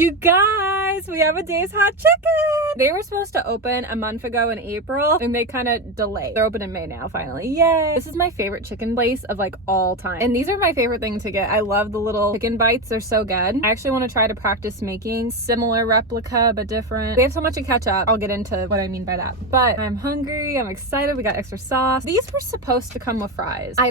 You guys, we have a Dave's Hot Chicken. They were supposed to open a month ago in April and they kind of delayed. They're open in May now, finally. Yay. This is my favorite chicken place of like all time. And these are my favorite thing to get. I love the little chicken bites. They're so good. I actually want to try to practice making similar replica, but different. We have so much to catch up. I'll get into what I mean by that. But I'm hungry. I'm excited. We got extra sauce. These were supposed to come with fries. I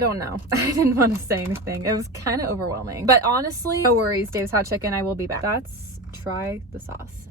don't know. I didn't want to say anything. It was kind of overwhelming. But honestly, no worries, Dave's Hot Chicken. I will be back. Let's try the sauce.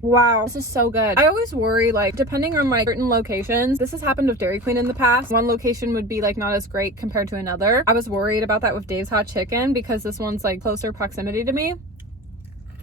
Wow, this is so good. I always worry, like, depending on like certain locations, this has happened with Dairy Queen in the past. One location would be like not as great compared to another. I was worried about that with Dave's Hot Chicken because this one's like closer proximity to me.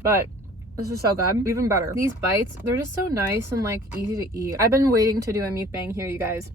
But this is so good. Even better. These bites, they're just so nice and like easy to eat. I've been waiting to do a mukbang here, you guys.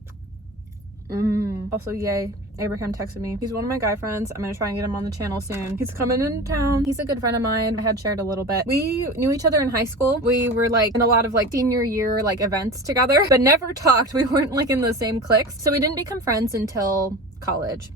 Also, yay. Abraham texted me. He's one of my guy friends. I'm gonna try and get him on the channel soon. He's coming into town. He's a good friend of mine. I had shared a little bit. We knew each other in high school. We were like in a lot of like senior year like events together, but never talked. We weren't like in the same cliques. So we didn't become friends until college.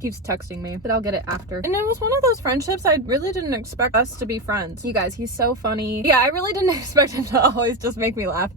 Keeps texting me, but I'll get it after. And it was one of those friendships I really didn't expect us to be friends. You guys, he's so funny. Yeah, I really didn't expect him to always just make me laugh.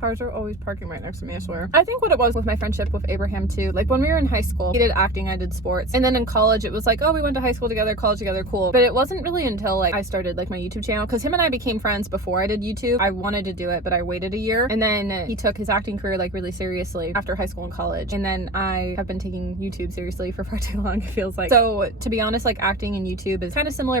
Cars are always parking right next to me, I swear. I think what it was with my friendship with Abraham too, like when we were in high school, he did acting, I did sports. And then in college, it was like, oh, we went to high school together, college together, cool. But it wasn't really until like I started like my YouTube channel, because him and I became friends before I did YouTube. I wanted to do it, but I waited a year. And then he took his acting career like really seriously after high school and college. And then I have been taking YouTube seriously for far too long, it feels like. So to be honest, like acting and YouTube is kind of similar,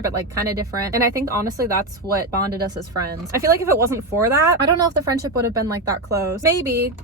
but like kind of different. And I think honestly, that's what bonded us as friends. I feel like if it wasn't for that, I don't know if the friendship would have been like that close. Maybe.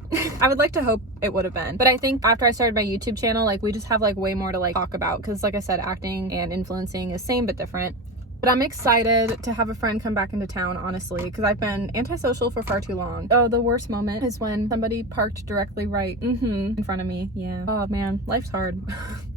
I would like to hope it would have been, but I think after I started my YouTube channel, like we just have like way more to like talk about, because like I said, acting and influencing is same but different. But I'm excited to have a friend come back into town, honestly, because I've been antisocial for far too long. Oh, the worst moment is when somebody parked directly right in front of me. Yeah. Oh man, life's hard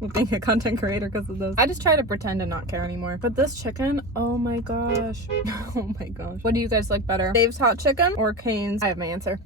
with being a content creator because of this. I just try to pretend to not care anymore. But this chicken, oh my gosh. Oh my gosh. What do you guys like better? Dave's Hot Chicken or Cane's? I have my answer.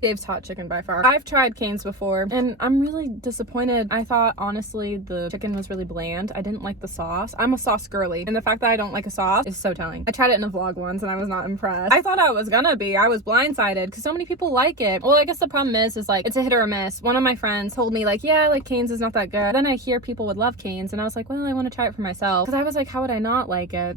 Dave's Hot Chicken by far. I've tried Cane's before and I'm really disappointed. I thought honestly the chicken was really bland. I didn't like the sauce. I'm a sauce girly, and the fact that I don't like a sauce is so telling. I tried it in a vlog once and I was not impressed. I thought I was gonna be. I was blindsided because so many people like it. Well, I guess the problem is like it's a hit or a miss. One of my friends told me like, yeah, like Cane's is not that good. Then I hear people would love Cane's and I was like, well, I want to try it for myself, because I was like, how would I not like it?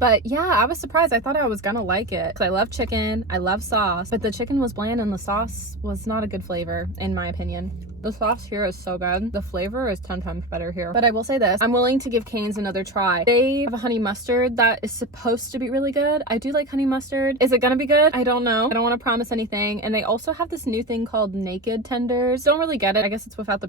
But yeah, I was surprised. I thought I was gonna like it because I love chicken, I love sauce, but the chicken was bland and the sauce was not a good flavor in my opinion. The sauce here is so good. The flavor is 10 times better here. But I will say this, I'm willing to give Cane's another try. They have a honey mustard that is supposed to be really good. I do like honey mustard. Is it gonna be good? I don't know. I don't want to promise anything. And they also have this new thing called naked tenders. Don't really get it. I guess it's without the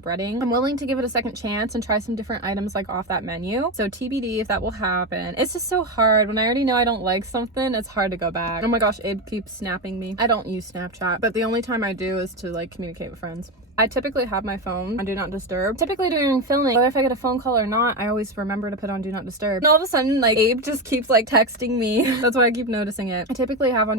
breading. I'm willing to give it a second chance and try some different items like off that menu. So TBD if that will happen. It's just so hard. When I already know I don't like something, it's hard to go back. Oh my gosh, Abe keeps snapping me. I don't use Snapchat, but the only time I do is to like communicate with friends. I typically have my phone on Do Not Disturb. Typically during filming, whether if I get a phone call or not, I always remember to put on Do Not Disturb. And all of a sudden, like, Abe just keeps, like, texting me. That's why I keep noticing it. I typically have on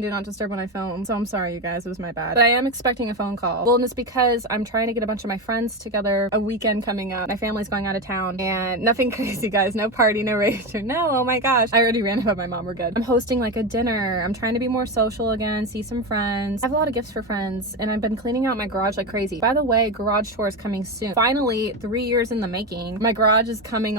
Do Not Disturb when I film, so I'm sorry, you guys. It was my bad. But I am expecting a phone call. Well, and it's because I'm trying to get a bunch of my friends together. A weekend coming up. My family's going out of town. And nothing crazy, guys. No party, no rage. No, oh my gosh. I already ran about my mom. We're good. I'm hosting, like, a dinner. I'm trying to be more social again, see some friends. I have a lot of gifts for friends, and I've been cleaning out my garage like crazy. By the way, garage tour is coming soon. Finally, 3 years in the making. My garage is coming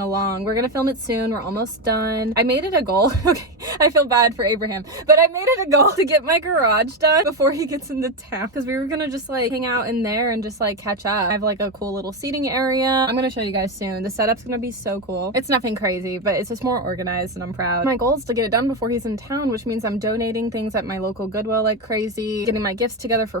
along. We're gonna film it soon. We're almost done. I made it a goal. Okay, I feel bad for Abraham, but I made it a goal to get my garage done before he gets into town, because we were gonna just like hang out in there and just like catch up. I have like a cool little seating area. I'm gonna show you guys soon. The setup's gonna be so cool. It's nothing crazy, but it's just more organized and I'm proud. My goal is to get it done before he's in town, which means I'm donating things at my local Goodwill like crazy, getting my gifts together for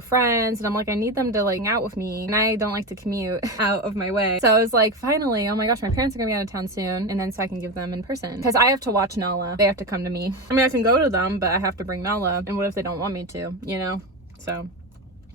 friends, and I'm like, I need them to like hang out with me, and I don't like to commute out of my way. So I was like, finally, oh my gosh, my parents are gonna be out of town soon, and then so I can give them in person, because I have to watch Nala. They have to come to me. I mean, I can go to them, but I have to bring Nala, and what if they don't want me to, you know? So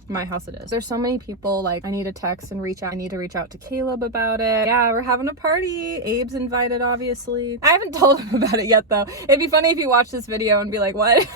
my house it is. There's so many people, like, I need to text and reach out. I need to reach out to Caleb about it. Yeah, we're having a party. Abe's invited, obviously. I haven't told him about it yet, though. It'd be funny if you watch this video and be like, what?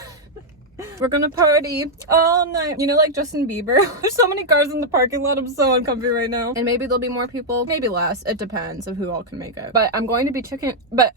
We're gonna party all night. You know, like Justin Bieber. There's so many cars in the parking lot. I'm so uncomfy right now. And maybe there'll be more people, maybe less. It depends of who all can make it. But I'm going to be but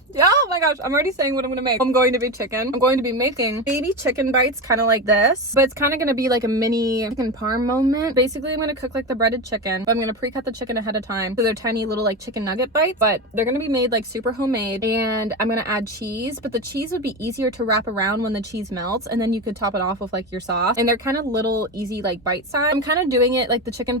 yeah, oh my my gosh, I'm already saying what I'm gonna make. I'm going to be chicken. I'm going to be making baby chicken bites kind of like this, but it's kind of gonna be like a mini chicken parm moment. Basically, I'm gonna cook like the breaded chicken, but I'm gonna pre-cut the chicken ahead of time so they're tiny little like chicken nugget bites, but they're gonna be made like super homemade. And I'm gonna add cheese, but the cheese would be easier to wrap around when the cheese melts, and then you could top it off with like your sauce. And they're kind of little easy like bite size. I'm kind of doing it like the chicken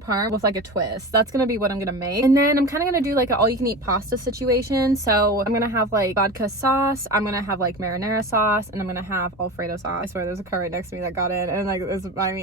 parm with like a twist. That's gonna be what I'm gonna make. And then I'm kind of gonna do like an all you can eat pasta situation. So I'm gonna have like vodka sauce, I'm gonna have like marinara sauce, and I'm gonna have Alfredo sauce. I swear there's a car right next to me that got in, and like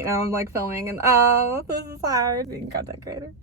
now I'm like filming, and oh, this is hard being a content creator.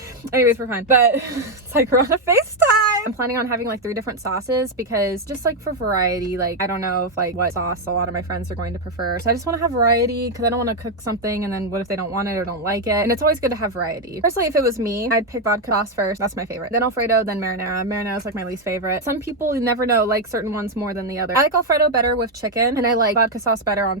Anyways, we're fine, but it's like we're on a FaceTime. I'm planning on having like 3 different sauces because just like for variety, like I don't know if like what sauce a lot of my friends are going to prefer, so I just want to have variety because I don't want to cook something and then what if they don't want it or don't like it. And it's always good to have variety. Personally, if it was me, I'd pick vodka sauce first. That's my favorite, then Alfredo, then marinara. Marinara is like my least favorite. Some people, you never know, like certain ones more than the other. I like Alfredo better with chicken, and I like vodka sauce better on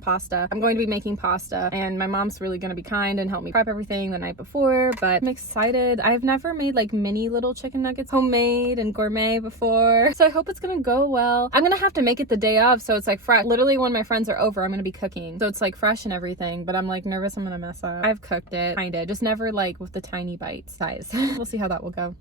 pasta. I'm going to be making pasta, and my mom's really going to be kind and help me prep everything the night before, but I'm excited. I've never made like mini little chicken nuggets homemade and gourmet before, so I hope it's gonna go well. I'm gonna have to make it the day of, so it's like fresh. Literally when my friends are over, I'm gonna be cooking, so it's like fresh and everything, but I'm like nervous I'm gonna mess up. I've cooked it kinda, just never like with the tiny bite size. We'll see how that will go.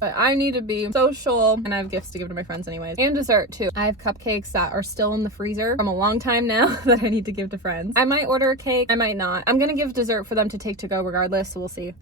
But I need to be social, and I have gifts to give to my friends anyways. And dessert too. I have cupcakes that are still in the freezer from a long time now that I need to give to friends. I might order a cake, I might not. I'm gonna give dessert for them to take to go regardless, so we'll see.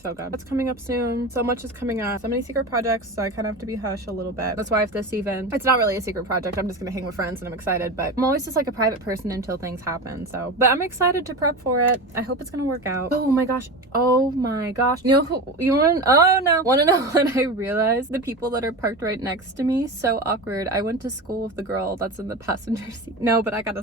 So good. That's coming up soon. So much is coming up. So many secret projects, so I kind of have to be hush a little bit. That's why if this even, it's not really a secret project, I'm just gonna hang with friends and I'm excited, but I'm always just like a private person until things happen. So, but I'm excited to prep for it. I hope it's gonna work out. Oh my gosh. Oh my gosh. You know who, you want to, oh no. Want to know when I realized the people that are parked right next to me? So awkward. I went to school with the girl that's in the passenger seat. No, but I got a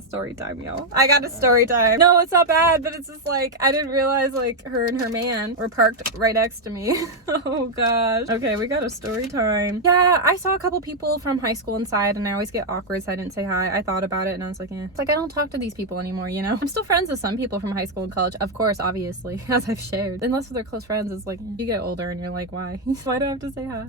story time, y'all. I got a story time. No, it's not bad, but it's just like, I didn't realize like her and her man were parked right next to me. Oh gosh. Okay, we got a story time. Yeah, I saw a couple people from high school inside, and I always get awkward, so I didn't say hi. I thought about it and I was like, eh. It's like I don't talk to these people anymore, you know? I'm still friends with some people from high school and college, of course, obviously, as I've shared. Unless they're close friends, it's like you get older and you're like, why? Why do I have to say hi?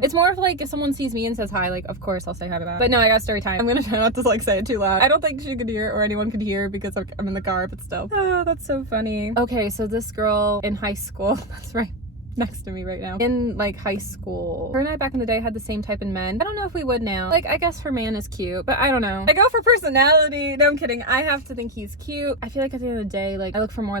It's more of like if someone sees me and says hi, like of course I'll say hi to that. But no, I got story time. I'm gonna try not to like say it too loud. I don't think she could hear or anyone could hear because I'm in the car, but still. Oh, that's so funny. Okay, so this girl in high school, that's right, next to me right now, in like high school, her and I back in the day had the same type of men. I don't know if we would now. Like I guess her man is cute, but I don't know. I go for personality. No, I'm kidding. I have to think he's cute. I feel like at the end of the day, like I look for more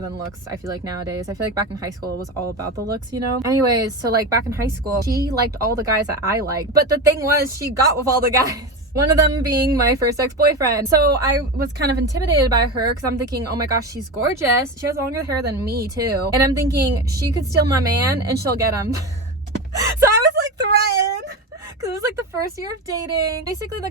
than looks. I feel like nowadays, I feel like back in high school it was all about the looks, you know? Anyways, so like back in high school, she liked all the guys that I liked, but the thing was she got with all the guys. One of them being my first ex-boyfriend. So I was kind of intimidated by her because I'm thinking, oh my gosh, she's gorgeous. She has longer hair than me too. And I'm thinking she could steal my man and she'll get him. So I was like threatened. Because it was like the first year of dating. Basically the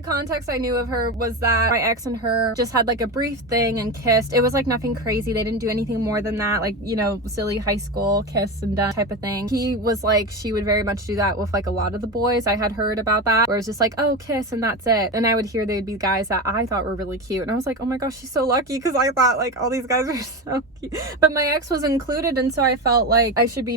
context I knew of her was that my ex and her just had like a brief thing and kissed. It was like nothing crazy. They didn't do anything more than that, like, you know, silly high school kiss and done type of thing. He was like, she would very much do that with like a lot of the boys. I had heard about that, where it was just like, oh, kiss and that's it. And I would hear they'd be guys that I thought were really cute, and I was like, oh my gosh, she's so lucky, because I thought like all these guys were so cute. But my ex was included, and so I felt like I should be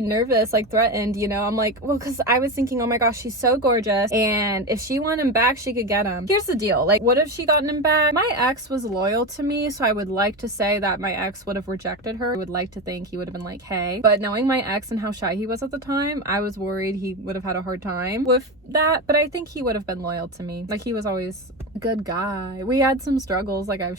nervous, like threatened, you know? I'm like, well, because I was thinking, oh my gosh, she's so gorgeous, and if she wanted him back, she could get him. Here's the deal, like, what if she gotten him back? My ex was loyal to me, so I would like to say that my ex would have rejected her. I would like to think he would have been like, hey. But knowing my ex and how shy he was at the time, I was worried he would have had a hard time with that, but I think he would have been loyal to me. Like, he was always a good guy. We had some struggles, like I've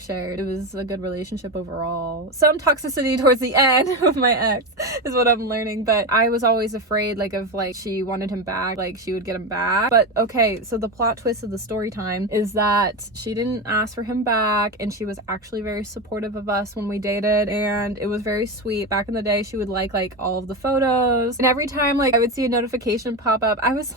shared. It was a good relationship overall. Some toxicity towards the end of my ex is what I'm learning, but I was always afraid, like, of like she wanted him back, like she would get him back. But okay, so the plot twist of the story time is that she didn't ask for him back, and she was actually very supportive of us when we dated, and it was very sweet. Back in the day, she would like all of the photos, and every time like I would see a notification pop up, I was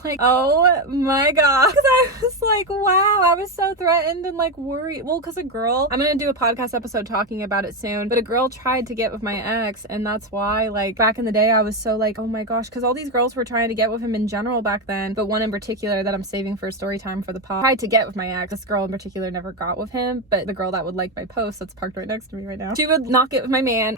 like, oh my god, because I was like, wow, I was so threatened and like worried. Well, because a girl, I'm gonna do a podcast episode talking about it soon, but a girl tried to get with my ex, and that's why, like, back in the day I was so like, oh my gosh, because all these girls were trying to get with him in general back then, but one in particular that I'm saving for a story time for the pod tried to get with my ex. This girl in particular never got with him, but the girl that would like my post that's parked right next to me right now, she would not get with my man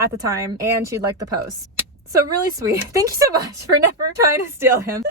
at the time, and she'd like the post. So really sweet. Thank you so much for never trying to steal him.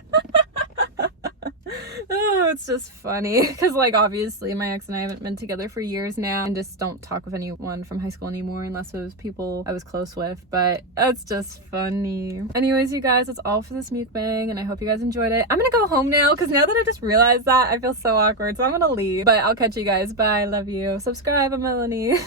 Oh, it's just funny because, like, obviously my ex and I haven't been together for years now and just don't talk with anyone from high school anymore unless it was people I was close with, but that's just funny. Anyways, you guys, that's all for this mukbang, and I hope you guys enjoyed it. I'm gonna go home now because now that I just realized that, I feel so awkward, so I'm gonna leave, but I'll catch you guys. Bye. Love you. Subscribe. I'm Melanie.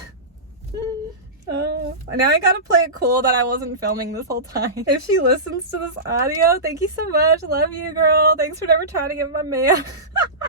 Oh, now I gotta play it cool that I wasn't filming this whole time. If she listens to this audio, thank you so much. Love you, girl. Thanks for never trying to get my mail.